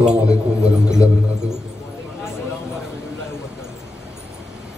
अस्सलामु अलैकुम वरहमतुल्लाहि वबरकातुहू।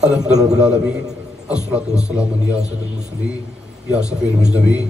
अल्हम्दुलिल्लाहि रब्बिल आलमीन, अस्सलातु वस्सलामु अला सय्यिदिल मुरसलीन या शफीउल मुज़नबीन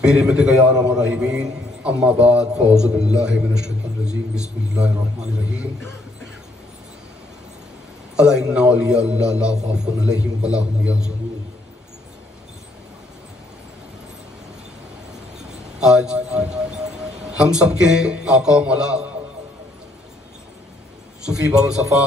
बिरहमतिका या अरहमर राहिमीन। अम्मा बाद फ़अऊज़ु बिल्लाहि मिनश शैतानिर रजीम। बिस्मिल्लाहिर रहमानिर रहीम। अला इन्ना औलिया अल्लाह ला खौफुन अलैहिम वला हुम यहज़नून। आज हम सबके आका मौला सूफी बाबा सफ़ा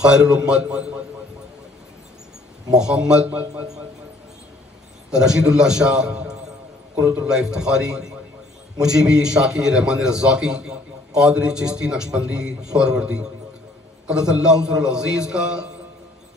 खैरुल उम्मत मोहम्मद रशीदुल्लाह शाह कुर्रतुल्लाह इफ्तिखारी मुजीबी शाकी रहमान रज़्ज़ाकी क़ादरी चिश्ती नक्शबंदी सोहरवर्दी क़द्दसल्लाहु सिर्रुल अज़ीज़ का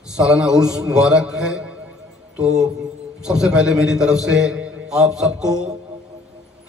सालाना उर्स मुबारक है। तो सबसे पहले मेरी तरफ से आप सबको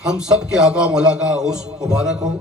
हम सब के आका मौला का उर्स मुबारक हो,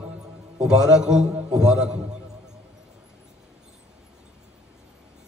मुबारक हो, मुबारक हो।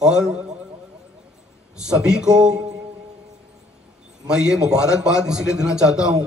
और सभी को मैं ये मुबारकबाद इसीलिए देना चाहता हूं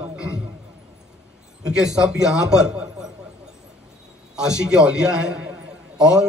क्योंकि सब यहाँ पर आशिक़ औलिया हैं और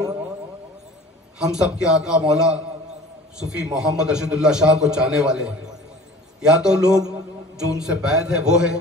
हम सब के आका मौला सूफी मोहम्मद रशीदुल्लाह शाह को चाहने वाले हैं। या तो लोग जो उनसे बैद है वो है,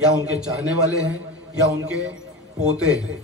या उनके चाहने वाले हैं, या उनके पोते हैं,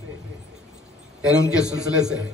यानी उनके सिलसिले से है।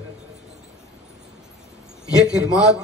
ये खिदमत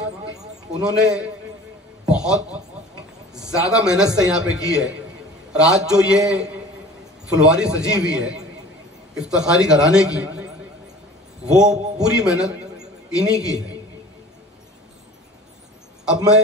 उन्होंने बहुत ज्यादा मेहनत से यहाँ पे की है। और आज जो ये फुलवारी सजी हुई है इफ्तिखारी घराने की, वो पूरी मेहनत इन्हीं की है। अब मैं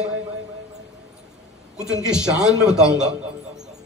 कुछ उनकी शान में बताऊंगा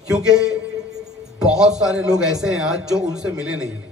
क्योंकि बहुत सारे लोग ऐसे हैं आज जो उनसे मिले नहीं हैं,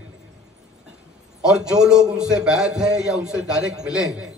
और जो लोग उनसे बैत है या उनसे डायरेक्ट मिले हैं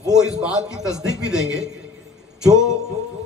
वो इस बात की तस्दीक भी देंगे जो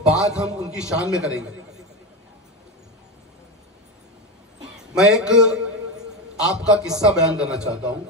बात हम उनकी शान में करेंगे। मैं एक आपका किस्सा बयान करना चाहता हूं,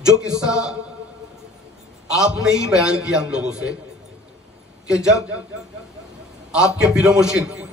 जो किस्सा आपने ही बयान किया हम लोगों से कि जब आपके पीरो मुर्शिद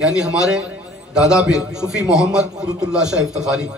यानी हमारे दादा पीर सूफी मोहम्मद कुर्रतुल्लाह शाह इफ्तिखारी,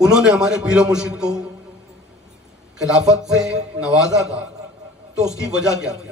उन्होंने हमारे पीरो मुर्शिद को खिलाफत से नवाजा था, तो उसकी वजह क्या थी।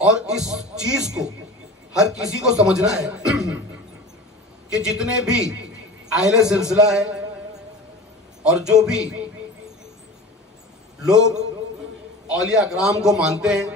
और इस चीज को हर किसी को समझना है कि जितने भी अहले सिलसिला है और जो भी लोग औलिया कराम को मानते हैं,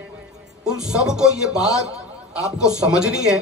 उन सबको ये बात आपको समझनी है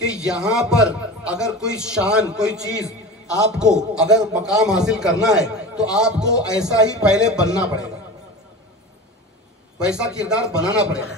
कि यहां पर अगर कोई शान, कोई चीज आपको अगर मकाम हासिल करना है तो आपको ऐसा ही पहले बनना पड़ेगा, वैसा किरदार बनाना पड़ेगा।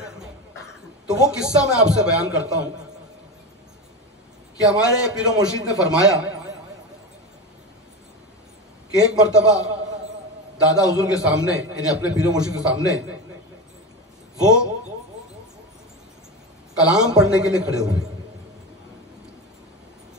तो वो किस्सा मैं आपसे बयान करता हूं कि हमारे पीरो मुर्शिद ने फरमाया कि एक मर्तबा दादा हुजूर के सामने, यानी अपने पीरो मुर्शिद के सामने, वो कलाम पढ़ने के लिए खड़े हुए।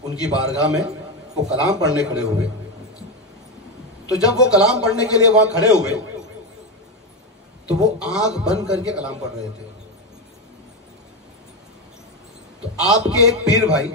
उनकी बारगाह में वो कलाम पढ़ने खड़े हुए। तो जब वो कलाम पढ़ने के लिए वहां खड़े हुए तो वो आंख बंद करके कलाम पढ़ रहे थे। तो आपके एक पीर भाई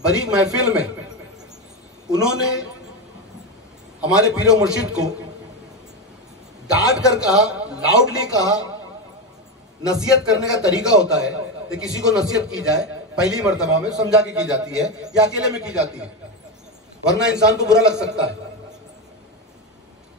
बड़ी महफिल में उन्होंने हमारे पीरो मुर्शिद को डांट कर कहा, लाउडली कहा। नसीहत करने का तरीका होता है कि किसी को नसीहत की जाए पहली मर्तबा में समझा के की जाती है या अकेले में की जाती है, वरना इंसान को बुरा लग सकता है।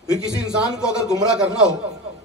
क्योंकि किसी इंसान को अगर गुमराह करना हो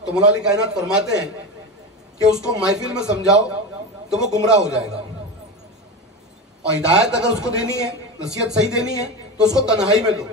तो मौला अली कायनात फरमाते हैं कि उसको महफिल में समझाओ तो वो गुमराह हो जाएगा, और हिदायत अगर उसको देनी है, नसीहत सही देनी है, तो उसको तन्हाई में दो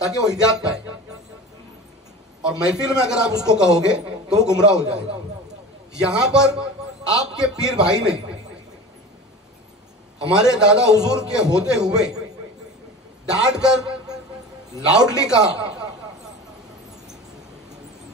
ताकि वो हिदायत पाए। और महफिल में अगर आप उसको कहोगे तो वो गुमराह हो जाएगा। यहां पर आपके पीर भाई ने हमारे दादा हुजूर के होते हुए डांट कर लाउडली कहा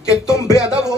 कि तुम बेअदब हो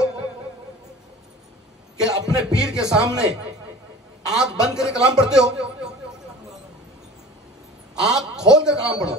कि अपने पीर के सामने आंख बंद करके कलाम पढ़ते हो, आंख खोल कर कलाम पढ़ो।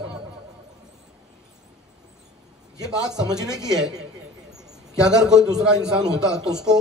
ये बात समझने की है कि अगर कोई दूसरा इंसान होता तो उसको,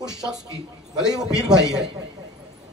उस शख्स की, भले ही वो पीर भाई है,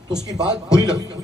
तो उसकी बात बुरी लगती है,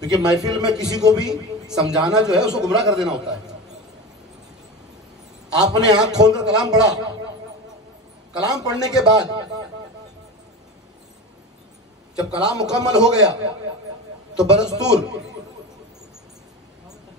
क्योंकि महफिल में किसी को भी समझाना जो है उसको गुमराह कर देना होता है। आपने आंख खोलकर कलाम पढ़ा, कलाम पढ़ने के बाद जब कलाम मुकम्मल हो गया तो बरस्तूर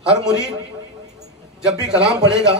हर मुरीद जब भी कलाम पढ़ेगा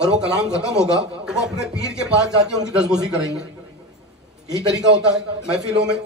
और वो कलाम खत्म होगा तो वो अपने पीर के पास जाके उनकी दस्तबोसी करेंगे। यही तरीका होता है महफिलों में।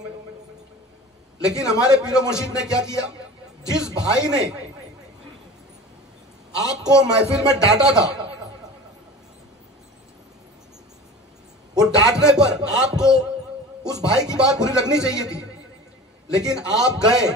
लेकिन हमारे पीरो मुर्शिद ने क्या किया, जिस भाई ने आपको महफिल में डांटा था, वो डांटने पर आपको उस भाई की बात बुरी लगनी चाहिए थी, लेकिन आप गए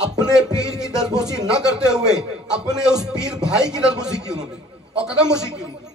अपने पीर की दस्तबोसी न करते हुए अपने उस पीर भाई की दस्तबोसी की उन्होंने और कदमबोसी की उन्होंने।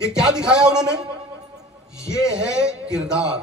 ये क्या दिखाया उन्होंने? ये है किरदार।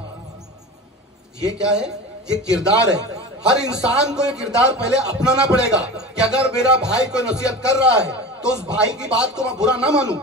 ये क्या है? ये किरदार है। हर इंसान को ये किरदार पहले अपनाना पड़ेगा कि अगर मेरा भाई कोई नसीहत कर रहा है तो उस भाई की बात को मैं बुरा ना मानूं।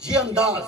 ये अंदाज,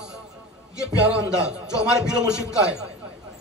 ये प्यारा अंदाज जो हमारे पीरो मुर्शिद का है,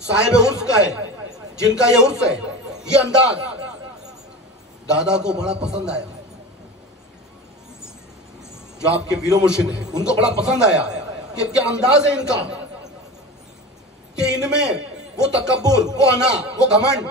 साहिब उर्स का है, जिनका ये उर्स है, ये अंदाज दादा को बड़ा पसंद आया। जो आपके पीरो मुर्शिद है उनको बड़ा पसंद आया कि क्या अंदाज है इनका, कि इनमें वो तकब्बुर, वो अना, वो घमंड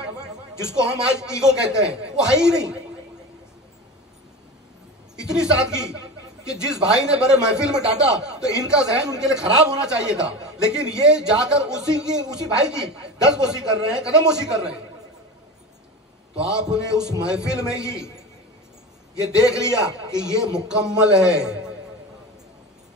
जिसको हम आज ईगो कहते हैं वो है ही नहीं। इतनी सादगी कि जिस भाई ने बड़े महफिल में डांटा तो इनका जहन उनके लिए खराब होना चाहिए था, लेकिन ये जाकर उसी भाई की दस्तबोसी कर रहे हैं, कदमबोसी कर रहे हैं। तो आपने उस महफिल में ही ये देख लिया कि ये मुकम्मल है।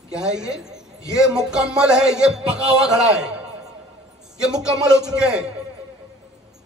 क्या है ये मुकम्मल है, ये पका हुआ घड़ा है, ये मुकम्मल हो चुके हैं।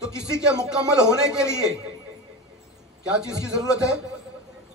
तो किसी के मुकम्मल होने के लिए क्या चीज की जरूरत है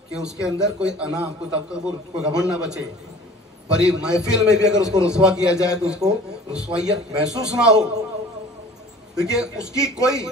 कि उसके अंदर कोई अना, कोई तकब्बुर, कोई घमंड ना बचे। बड़ी महफिल में भी अगर उसको रुसवा किया जाए तो उसको रुसवाइयत महसूस ना हो, क्योंकि उसकी कोई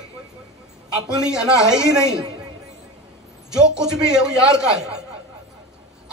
अपनी अना है ही नहीं। जो कुछ भी है वो यार का है।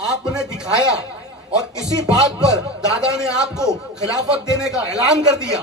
आपने दिखाया और इसी बात पर दादा ने आपको खिलाफत देने का ऐलान कर दिया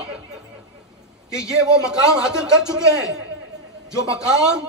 कि ये वो मकाम हासिल कर चुके हैं जो मकाम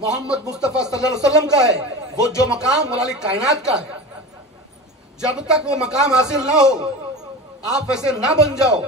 मोहम्मद मुस्तफा सल्लल्लाहु अलैहि वसल्लम का है, वो जो मकाम मौला कायनात का है। जब तक वो मकाम हासिल ना हो, आप वैसे ना बन जाओ,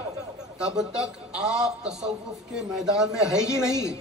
तब तक आप तसव्वुफ के मैदान में है ही नहीं।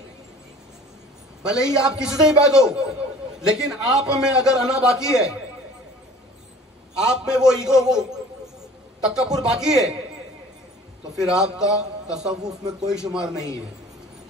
भले ही आप किसी से ही बात हो, लेकिन आप में अगर अना बाकी है, आप में वो ईगो, वो तकब्बुर बाकी है, तो फिर आपका तसव्वुफ में कोई शुमार नहीं है,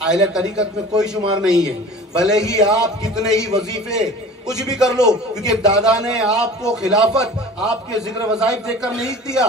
आइले तरीकत में कोई शुमार नहीं है। भले ही आप कितने ही वजीफे कुछ भी कर लो, क्योंकि दादा ने आपको खिलाफत आपके जिक्र वज़ाइफ देखकर नहीं दिया।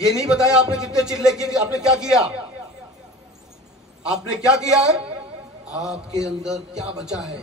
ये नहीं बताया आपने कितने चिल्ले किए, आपने क्या किया, आपने क्या किया है, आपके अंदर क्या बचा है।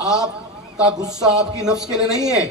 आपका गुस्सा आपकी नफ्स के लिए नहीं है,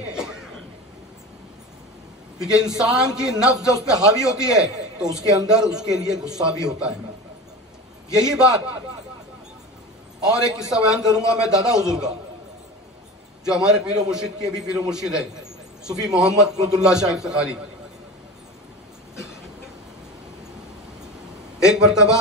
क्योंकि इंसान की नफ्स जब उस पर हावी होती है तो उसके अंदर उसके लिए गुस्सा भी होता है। यही बात। और एक किस्सा बयान करूंगा मैं दादा हुजूर का, जो हमारे पीरो मुर्शिद के भी पीरो मुर्शिद है, सूफी मोहम्मद कुतुबुल्लाह शाह इफ्तिखारी। एक मर्तबा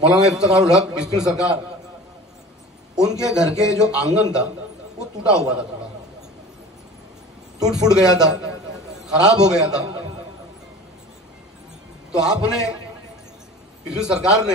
मौलाना इफ्तिखारुल हक बिस्मिल सरकार, उनके घर के जो आंगन था वो टूटा हुआ था, थोड़ा टूट फूट गया था, खराब हो गया था। तो आपने बिस्मिल सरकार ने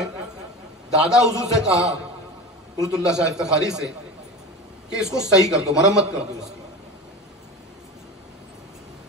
दादा हुजूर से कहा, कुतुबुल्लाह शाह इफ्तिखारी से, कि इसको सही कर दो, मरम्मत कर दो इसकी।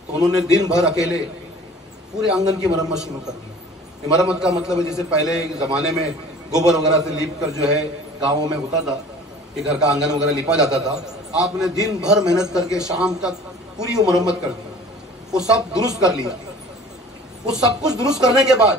तो उन्होंने दिन भर अकेले पूरे आंगन की मरम्मत शुरू कर दी। मरम्मत का मतलब है जैसे पहले जमाने में गोबर वगैरह से लीप कर जो है गांवों में होता था कि घर का आंगन वगैरह लिपा जाता था। आपने दिन भर मेहनत करके शाम तक पूरी वो मरम्मत कर दी, वो सब दुरुस्त कर लिया। वो सब कुछ दुरुस्त करने के बाद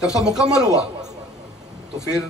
जब सब मुकम्मल हुआ तो फिर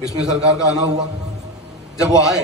बिस्मिल सरकार का आना हुआ। जब वो आए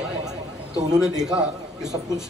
तो उन्होंने देखा कि सब कुछ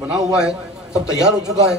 बना हुआ है, सब तैयार हो चुका है।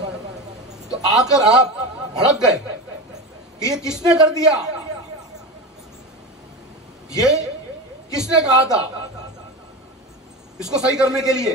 तो आकर आप भड़क गए कि ये किसने कर दिया, ये किसने कहा था इसको सही करने के लिए।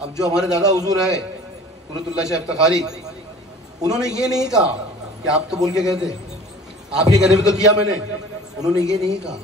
अब जो हमारे दादा हुजूर है कुतुबुल्लाह शाह इफ्तिखारी, उन्होंने ये नहीं कहा कि आप तो बोल के गए थे, आपके कहने में तो किया मैंने। उन्होंने ये नहीं कहा,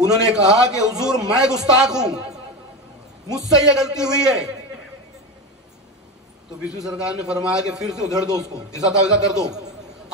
उन्होंने कहा कि हुजूर मैं गुस्ताख हूं, मुझसे ये गलती हुई है। तो बीसवीं सरकार ने फरमाया कि फिर से उधेड़ दो उसको, जैसा था वैसा कर दो।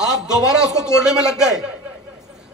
आप दोबारा उसको तोड़ने में लग गए।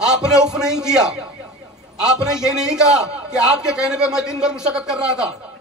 आपने उफ नहीं किया, आपने ये नहीं कहा कि आपके कहने पे मैं दिन भर मुशक्कत कर रहा था।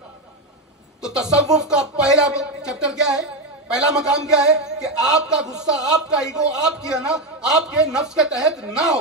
तो तसव्वुफ का पहला चैप्टर क्या है, पहला मकाम क्या है कि आपका गुस्सा, आपका ईगो, आपकी अना आपके नफ्स के तहत ना हो।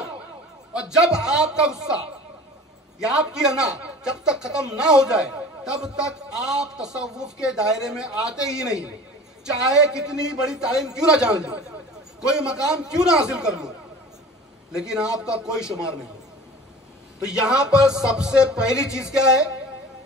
और जब आपका गुस्सा या आपकी अना जब तक खत्म ना हो जाए तब तक आप तसव्वुफ के दायरे में आते ही नहीं, चाहे कितनी बड़ी तालीम क्यों ना जान लो, कोई मकाम क्यों ना हासिल कर लो, लेकिन आपका कोई शुमार नहीं। तो यहां पर सबसे पहली चीज क्या है,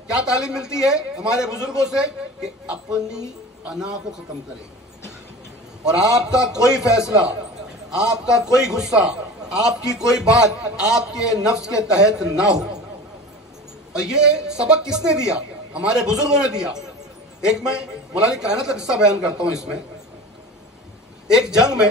क्या तालीम मिलती है हमारे बुजुर्गों से कि अपनी अना को खत्म करें और आपका कोई फैसला, आपका कोई गुस्सा, आपकी कोई बात आपके नफ्स के तहत ना हो। और ये सबक किसने दिया, हमारे बुजुर्गों ने दिया। एक मैं मौलाना कायनात का किस्सा बयान करता हूं इसमें। एक जंग में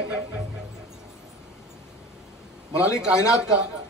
मौलाना कायनात का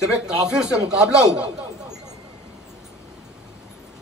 जब एक काफिर से मुकाबला हुआ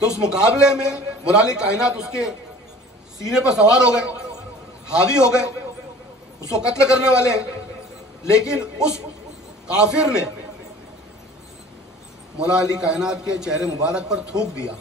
तो उस मुकाबले में मौलाना कायनात उसके सीने पर सवार हो गए, हावी हो गए, उसको कत्ल करने वाले हैं। लेकिन उस काफिर ने मौला अली कायनात के चेहरे मुबारक पर थूक दिया,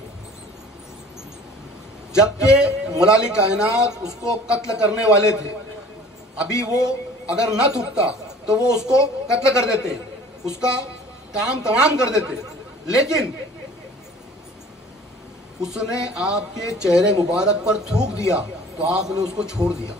जबकि मौला अली कायनात उसको कत्ल करने वाले थे। अभी वो अगर न थूकता तो वो उसको कत्ल कर देते, उसका काम तमाम कर देते। लेकिन उसने आपके चेहरे मुबारक पर थूक दिया तो आपने उसको छोड़ दिया,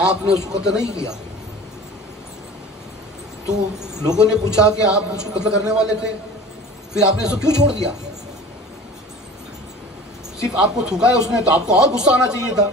आपने उसको कत्ल नहीं किया। तो लोगों ने पूछा कि आप उसको कत्ल करने वाले थे, फिर आपने इसको क्यों छोड़ दिया? सिर्फ आपको थूका है उसने तो आपको और गुस्सा आना चाहिए था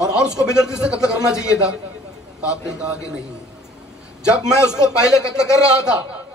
और उसको बेदर्दी से कत्ल करना चाहिए था। तो आपने कहा कि नहीं, जब मैं उसको पहले कत्ल कर रहा था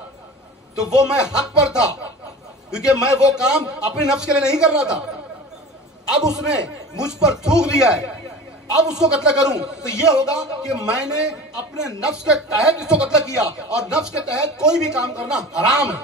तो वो मैं हक पर था, क्योंकि मैं वो काम अपने नफ्स के लिए नहीं कर रहा था। अब उसने मुझ पर थूक दिया है, अब उसको कत्ल करूं तो यह होगा कि मैंने अपने नफ्स के तहत इसको कत्ल किया और नफ्स के तहत कोई भी काम करना हराम है।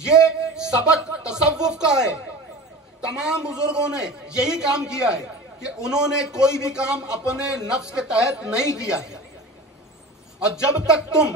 ये सबक तसव्वुफ का है। तमाम बुजुर्गों ने यही काम किया है कि उन्होंने कोई भी काम अपने नफ्स के तहत नहीं किया है। और जब तक तुम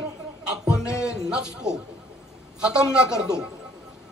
अपने नफ्स को खत्म ना कर दो,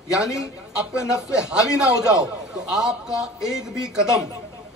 यानी अपने नफ्स पे हावी ना हो जाओ, तो आपका एक भी कदम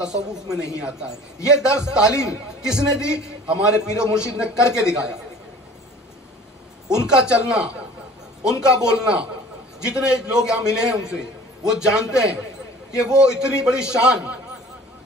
तसव्वुफ में नहीं आता है। यह दर्स तालीम किसने दी? हमारे पीरो मुर्शिद ने करके दिखाया। उनका चलना, उनका बोलना, जितने लोग यहां मिले हैं उनसे वो जानते हैं कि वो इतनी बड़ी शान,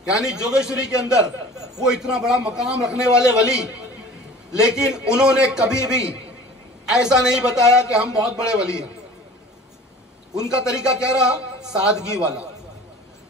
यानी जोगेश्वरी के अंदर वो इतना बड़ा मकाम रखने वाले वली, लेकिन उन्होंने कभी भी ऐसा नहीं बताया कि हम बहुत बड़े वली हैं। उनका तरीका क्या रहा? सादगी वाला।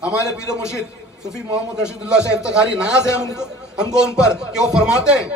हमारे पीरो मुर्शिद सूफी मोहम्मद रशीदुल्लाह शाह इफ्तिखारी, नाज है हमको उन पर कि वो फरमाते हैं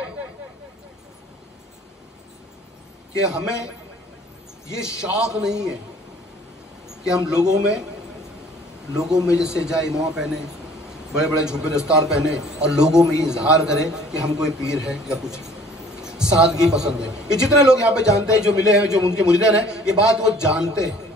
कि हमें ये शौक नहीं है कि हम लोगों में जैसे जाए इमाम पहने, बड़े बड़े झुब्बे दस्तार पहने और लोगों में ये इजहार करें कि हम कोई पीर है या कुछ। सादगी पसंद है। ये जितने लोग यहाँ पे जानते हैं, जो मिले हैं, जो उनके मुरीदन हैं, ये बात वो जानते हैं।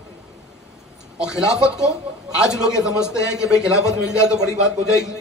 और खिलाफत को आज लोग ये समझते हैं कि भाई खिलाफत मिल जाए तो बड़ी बात हो जाएगी,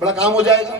बड़ा काम हो जाएगा।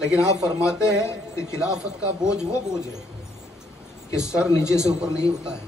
लेकिन आप फरमाते हैं कि खिलाफत का बोझ वो बोझ है कि सर नीचे से ऊपर नहीं होता है,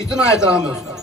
इतना एहतराम है उसका।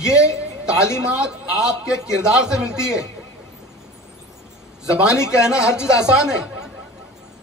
ये तालीमात आपके किरदार से मिलती है। जबानी कहना हर चीज आसान है,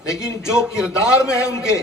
लेकिन जो किरदार में है उनके,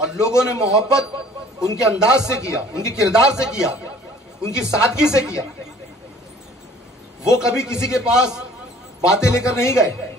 और लोगों ने मोहब्बत उनके अंदाज से किया, उनके किरदार से किया, उनकी सादगी से किया। वो कभी किसी के पास बातें लेकर नहीं गए,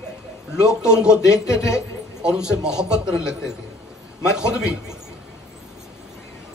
लोग तो उनको देखते थे और उनसे मोहब्बत करने लगते थे। मैं खुद भी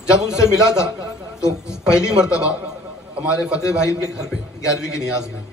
जब उनसे मिला था तो पहली मर्तबा हमारे फतेह भाई के घर पे 11वीं की नियाज में,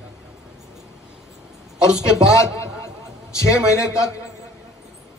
और उसके बाद 6 महीने तक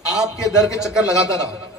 आपके दर के चक्कर लगाता रहा,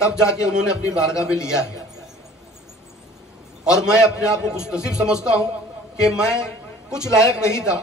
तब जाके उन्होंने अपनी बारगाह में लिया है। और मैं अपने आप को खुशनसीब समझता हूं कि मैं कुछ लायक नहीं था,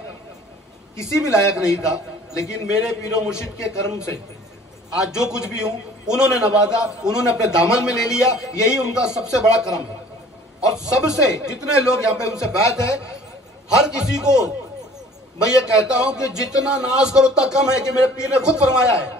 किसी भी लायक नहीं था, लेकिन मेरे पीरो मुर्शिद के कर्म से आज जो कुछ भी हूं, उन्होंने नवाजा, उन्होंने अपने दामन में ले लिया, यही उनका सबसे बड़ा कर्म है। और सबसे जितने लोग यहाँ पे उनसे बात है, हर किसी को मैं ये कहता हूं कि जितना नाज करो उतना कम है, कि मेरे पीर ने खुद फरमाया है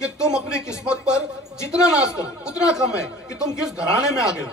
कि तुम अपनी किस्मत पर जितना नाज करो उतना कम है कि तुम किस घराने में आ गए हो।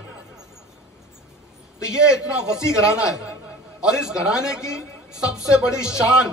तो ये इतना वसी घराना है, और इस घराने की सबसे बड़ी शान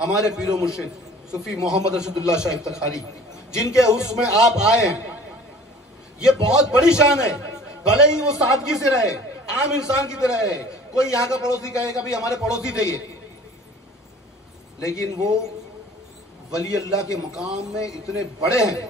हमारे पीरो मुर्शिद सूफी मोहम्मद रशीदुल्लाह शाह इफ्तिखारी, जिनके उसमें आप आए हैं, ये बहुत बड़ी शान है। भले ही वो सादगी से रहे, आम इंसान की तरह है, कोई यहां का पड़ोसी कहेगा भी हमारे पड़ोसी थे ये, लेकिन वो वली अल्लाह के मकाम में इतने बड़े हैं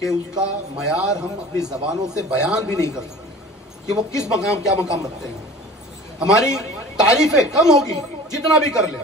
कि उसका मयार हम अपनी जबानों से बयान भी नहीं कर सकते कि वो किस मकाम, क्या मकाम रखते हैं। हमारी तारीफें कम होगी जितना भी कर ले।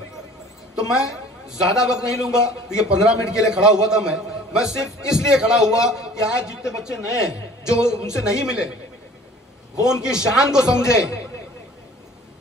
तो मैं ज्यादा वक्त नहीं लूंगा, तो ये 15 मिनट के लिए खड़ा हुआ था मैं सिर्फ इसलिए खड़ा हुआ कि आज जितने बच्चे नए हैं जो उनसे नहीं मिले, वो उनकी शान को समझे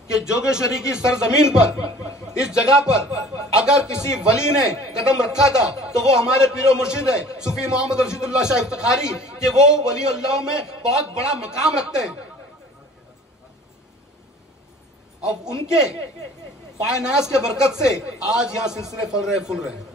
कि जोगेश्वरी की सरजमीन पर, इस जगह पर अगर किसी वली ने कदम रखा था तो वो हमारे पीरो मुर्शिद है सूफी मोहम्मद रशीदुल्लाह शाह इफ्तिखारी, कि वो वली अल्लाह में बहुत बड़ा मकाम रखते हैं। अब उनके पायनाज के बरकत से आज यहां सिलसिले फल रहे, फूल रहे हैं,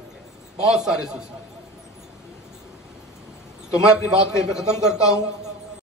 बहुत सारे सिलसिले। तो मैं अपनी बात को यहीं पे खत्म करता हूं।